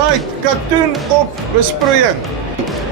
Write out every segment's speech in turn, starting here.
Right, katoen op besproeiing.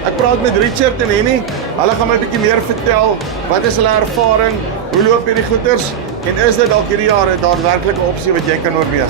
Ek praat met Richard en Henny. Hulle gaan my 'n bietjie meer vertel. Wat is hulle ervaring? Hoe loop hierdie goeders? En is dit dalk hierdie jaar 'n daadwerklike opsie wat jy kan oorweeg?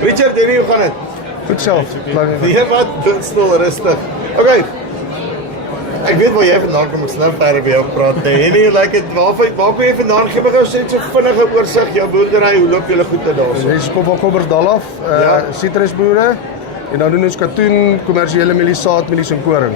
Richard, Henny, hoe gaan dit? Goed self. Nee, wat? Stil, rustig. Okay. Ek weet waar jy vandaan kom, ek snap verder by jou praat. Henny, like dit, waar kom jy vandaan? Gee my gou net so vinnige oorsig, jou boerdery, hoe loop julle goed daarso? Ons kom van Kobberdal af, sitrusboere, en dan doen ons katoen, kommersiële mielies, saadmielies en koring.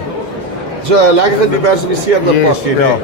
So, lekker gediversifiseerde pakkie, ja.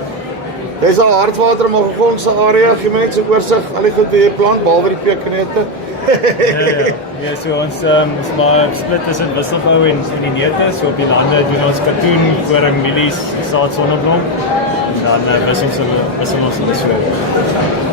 Dis al hardwater, maar gegondse area, gee my net so oorsig, al die goed wat jy plant, behalwe die pekanneute. Ja, so ons is maar split tussen Wisselbou en die neute. So op die lande doen ons katoen, koring, mielies, saad, sonneblom. En dan wissel ons hulle so.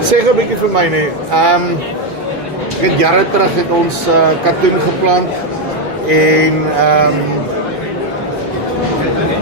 Sê gou 'n bietjie vir my nee. Ek het jare terug het ons katoen geplant en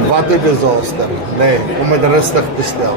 wat 'n disaster, nee, om dit rustig te stel.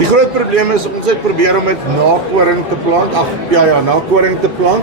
Die groot probleem is ons het probeer om dit na koring te plant. Na koring te plant.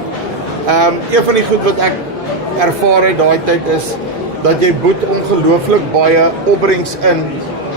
Een van die goed wat ek ervaar het daai tyd is dat jy boet ongelooflik baie opbrengs in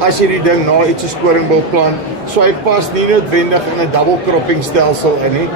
as jy die ding na iets soos koring wil plant. So hy pas nie noodwendig in 'n double cropping stelsel in nie.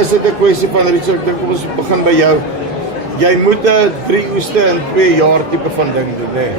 Is dit 'n kwessie van Richard, ek dink kom ons begin by jou. Jy moet 'n 3 oeste in 2 jaar tipe van ding doen, hè.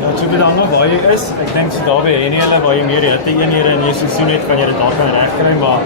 Ja, so met ander waar jy is, ek dink so daar by Henny hulle waar jy meer hitte eenhede in jou seisoen het, kan jy dit daar kan regkry, maar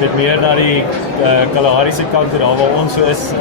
dit meer na die Kalahari se kant daar waar ons so is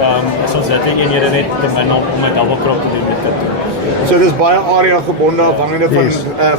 ons hitte eenhede net te min om 'n double crop te doen met dit. So dis baie area gebonde afhangende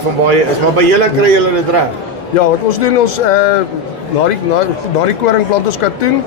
van waar jy is, maar by julle kry julle dit reg. Ja, wat ons doen, ons na die koring plant ons katoen,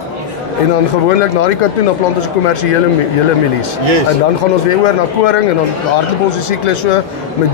en dan gewoonlik na die katoen dan plant ons kommersiële mielies. Yes. En dan gaan ons weer oor na koring en dan hardloop ons die siklus so met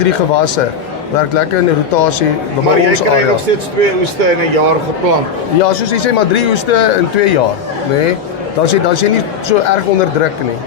drie gewasse. Werk lekker in die rotasie. Maar jy kry nog steeds 2 oeste in 'n jaar geplant. Ja, soos jy sê, maar 3 oeste in 2 jaar, nee. Dan is jy nie so erg onder druk nie.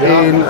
Ja. En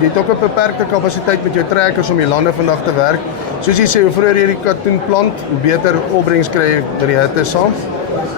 jy het ook 'n beperkte kapasiteit met jou trekkers om die lande vandag te werk. Soos jy sê, hoe vroeër jy die katoen plant, hoe beter opbrengs kry jy by die hitte saam.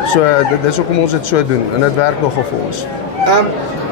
So dis hoekom ons dit so doen en dit werk nogal vir ons.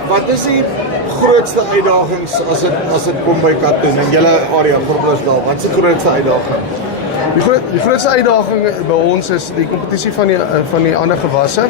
Wat is die grootste uitdagings as dit kom by katoen in julle area Groblersdal? Wat is die grootste uitdaging? Die grootste uitdaging by ons is die kompetisie van die ander gewasse.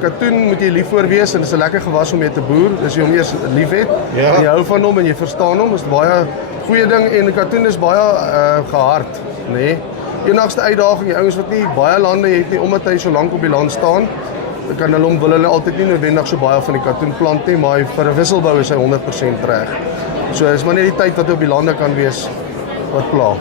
Katoen moet jy lief voor wees en dit is 'n lekker gewas om mee te boer. Dis jy hom eers lief het. Ja. En jy hou van hom en jy verstaan hom. Dis baie goeie ding en katoen is baie gehard, nê. Nee. Enigste uitdaging, die ouens wat nie baie lande het nie, omdat hy so lank op die land staan, wil hulle altyd nie noodwendig so baie van die katoen plant nie, maar vir 'n wisselbou is hy 100% reg. So is maar net die tyd wat hy op die lande kan wees wat pla.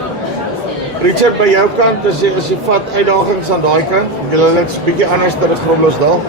Richard, by jou kant, as jy vat uitdagings aan daai kant, julle net so 'n bietjie anders as Groblersdal.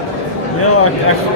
Ja,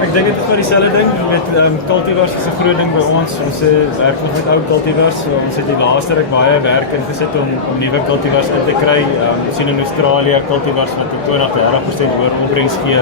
ek dink dit is vir dieselfde ding met cultivars is 'n groot ding by ons. Ons werk nog met ou cultivars. So ons het die laaste ruk baie werk ingesit om nuwe cultivars in te kry. Ons sien in Australië cultivars wat tot 20-30% hoër opbrengs gee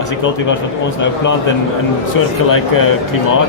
as die cultivars wat ons nou plant in soortgelyke klimaat.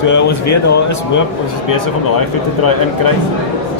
So ons weet daar is hoop. Ons is besig om daai goed te try inkry.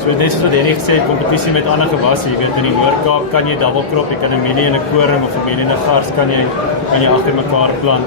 So net soos wat Henny gesê het, kompetisie met ander gewasse. Jy weet in die Noord-Kaap kan jy double crop, jy kan 'n mielie en 'n koring of 'n mielie en 'n gars kan jy agter mekaar plant.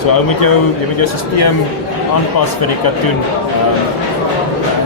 So jy moet jou stelsel aanpas vir die katoen.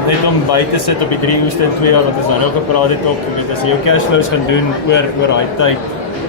Net om by te sit op die 3 oeste in 2 jaar wat ons nou gepraat het ook, jy weet as jy jou cash flows gaan doen oor daai tyd.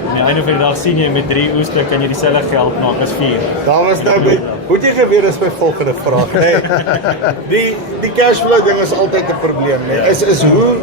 Aan die einde van die dag sien jy met 3 oeste kan jy dieselfde geld maak as 4. Daar was nou moet jy geweet is my volgende vraag, nee. Die cashflow ding is altyd 'n probleem, nee. Is hoe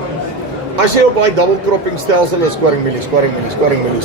as jy op daai double cropping stelsel is koring mielies,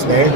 nee.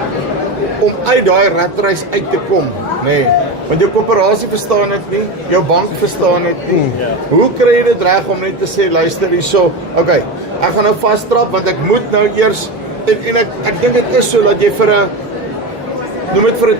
Om uit daai ratreis uit te kom, nee. Want jou koöperasie verstaan dit nie, jou bank verstaan dit nie. Hoe kry jy dit reg om net te sê luister hierso, okay, ek gaan nou vastrap want ek moet nou eers en ek dink dit is so dat jy vir 'n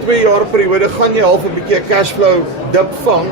2 jaar periode gaan jy half 'n bietjie 'n cashflow dip vang.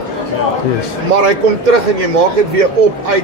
Yes. Maar hy kom terug en jy maak dit weer op uit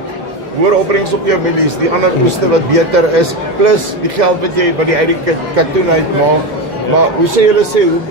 hoër opbrengs op jou mielies, die ander oeste wat beter is, plus die geld wat jy uit die katoen uitmaak. Maar hoe sê julle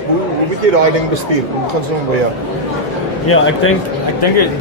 hoe moet jy daai ding bestuur? Hoe gaan so om by jou? Ja, ek dink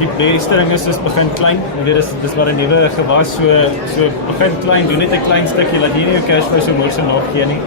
die beste ding is begin klein. Jy weet dis maar 'n nuwe gewas, so begin klein, doen net 'n klein stukkie, laat jy nie jou cashflow so moeë nagee nie.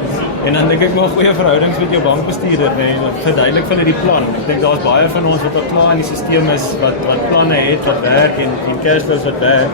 En dan dink ek nog goeie verhoudings met jou bankbestuurder, nee, verduidelik vir hulle die plan. Ek dink daar's baie van ons wat al klaar in die stelsel is wat planne het wat werk en cashflows wat werk.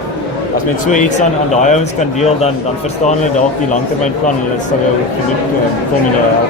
As mens so iets aan daai ouens kan deel, dan verstaan hulle dalk die langtermynplan. Hulle sal jou genoeg formule help.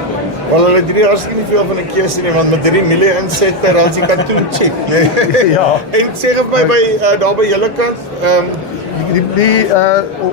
Wel, hulle het hierdie hartstikke nie veel van 'n keuse nie, want met 3 miljoen insette, dan is die katoen cheap, nee. Ja. En sê vir my daar by julle kant,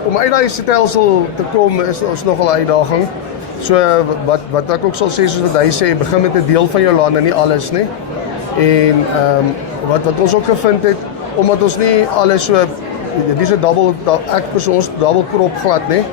om uit daai stelsel te kom is nogal 'n uitdaging. So wat ek ook sal sê, soos wat hy sê, begin met 'n deel van jou land en nie alles nie. En wat ons ook gevind het, omdat ons nie alles so, dit is 'n ons double crop glad nie.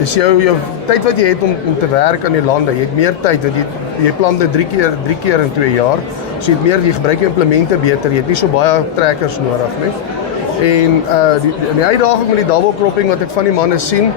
Is jou tyd wat jy het om te werk aan die lande, jy het meer tyd, want jy plant dit 3 keer in 2 jaar. So jy gebruik jou implemente beter, jy het nie so baie trekkers nodig nie. En die uitdaging met die double cropping wat ek van die manne sien,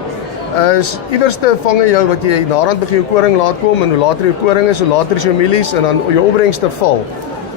is iewerste vang jou wat jy naderhand begin jou koring laat kom, en hoe later jou koring is, hoe later is jou mielies, en dan jou opbrengste val.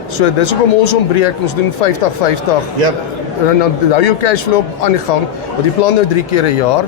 So dis hoekom ons ontbreek, ons doen 50-50. ja, En dan hou jou cashflow aan die gang, want jy plant nou 3 keer 'n jaar,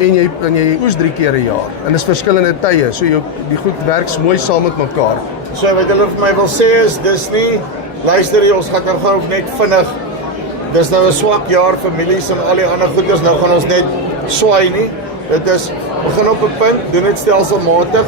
en jy oes 3 keer 'n jaar. En dis verskillende tye, so die goed werk mooi saam met mekaar. so wat hulle vir my wil sê is, dis nie, luister jy, ons gaan nou gou net vinnig, dis nou 'n swak jaar vir mielies en al die ander goeders, nou gaan ons net swaai nie. Dit is, begin op 'n punt, doen dit stelselmatig,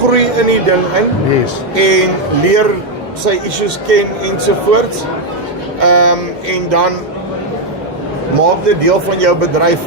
groei in die ding in, Yes. en leer sy issues ken ensovoorts. En dan maak dit deel van jou bedryf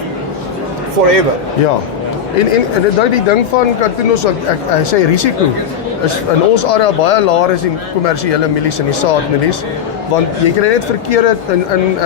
forever. Ja. En dit daai die ding van katoen, ek sê risiko is in ons area baie laer as die kommersiële mielies en die saadmielies, want jy kry net verkeer in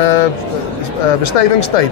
bestuivingstyd.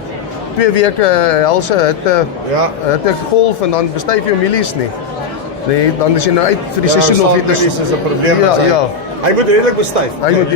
2 weke helse hitte golf, en dan bestuif jou mielies nie. Nee, dan is jy nou uit vir die seisoen of Saadmielies is 'n probleem. Ja. Hy moet redelik bestuif. Hy moet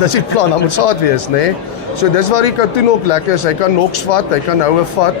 dis die plan, hy moet saad wees, nê. Nee? So dis waar die katoen ook lekker is. Hy kan noks vat, hy kan houe vat.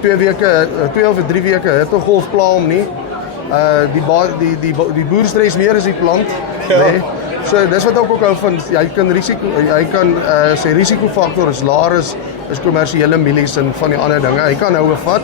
2 of 3 weke hittegolf pla hom nie. Die boer stres meer as die plant, Ja. nê. So dis wat ek ook hou van, hy kan sy risikofaktor is laer as kommersiële mielies en van die ander dinge. Hy kan houe vat.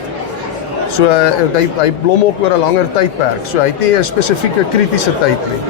So hy blom ook oor 'n langer tydperk. So hy het nie 'n spesifieke kritiese tyd nie.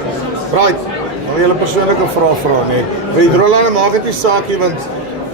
Right, nou julle persoonlike vraag vra, nee. Vir die droëlande maak dit nie saak nie, want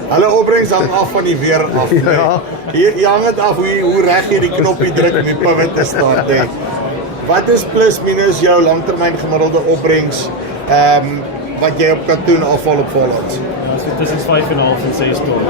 hulle opbrengs hang af van die weer af, nee. Ja. Hier hang dit af hoe reg jy die knoppie druk om die pivot te staan, nee. Wat is plus minus jou langtermyn gemiddelde opbrengs, wat jy op katoen afval op volhouds? So tussen 5,5 en 6 ton.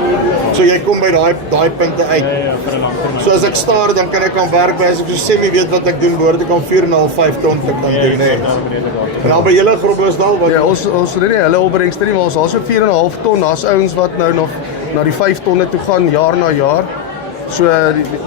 So jy kom by daai punte uit. Ja, vir 'n lang termyn. So as ek staar, dan kan ek aan werk by, as ek so semi weet wat ek doen, behoort ek aan 4,5-5 ton te kan doen, nee. En al by julle Groblersdal, wat Ja, ons doen nie hulle opbrengste nie, maar ons al so 4,5 ton. Daar's ouens wat nou nog na die 5 tonne toe gaan jaar na jaar. So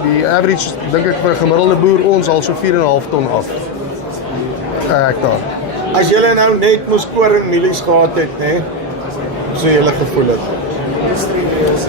die average, dink ek vir 'n gemiddelde boer, ons al so 4,5 ton af. Hektaar. as julle nou net moes koring mielies gehad het, nee, so julle gevoel het.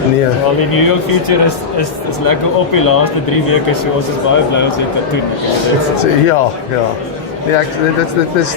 Nee. Al die New York future is lekker op die laaste 3 weke, so ons is baie bly ons het dit doen. Ja. Nee, dit is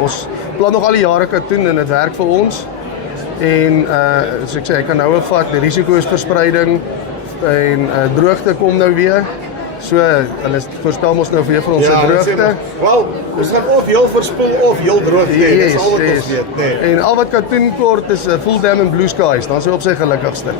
ons plan nog al die jare katoen en dit werk vir ons. En soos ek sê, ek kan nou vat, die risiko is verspreiding en droogte kom nou weer. So hulle voorspel ons nou weer vir ons droogte. Wel, ons gaan of heel verspoel of heel droog hê. Dis al wat ons weet, nee. En al wat katoen kort is 'n full dam en blue skies, dan is hy op sy gelukkigste.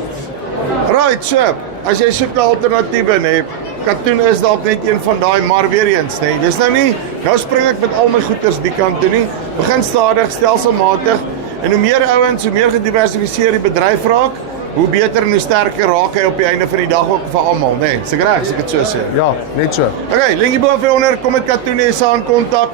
Right, so, as jy soek na alternatiewe, nee, katoen is dalk net een van daai, maar weer eens, nee. Dis nou nie, nou spring ek met al my goeders die kant toe nie. Begin stadig, stelselmatig, en hoe meer ouens, hoe meer gediversifiseer die bedryf raak, hoe beter en hoe sterker raak hy op die einde van die dag ook vir almal, nee. Is ek reg as ek dit so sê? Ja, net so. Okay, linkie bo vir onder, kom met Katoen SA in kontak.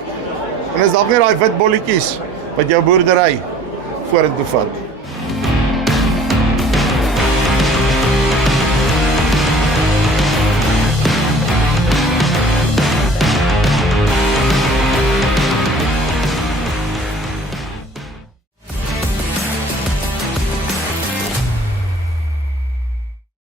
En is dalk net daai wit bolletjies wat jou boerdery vorentoe vat.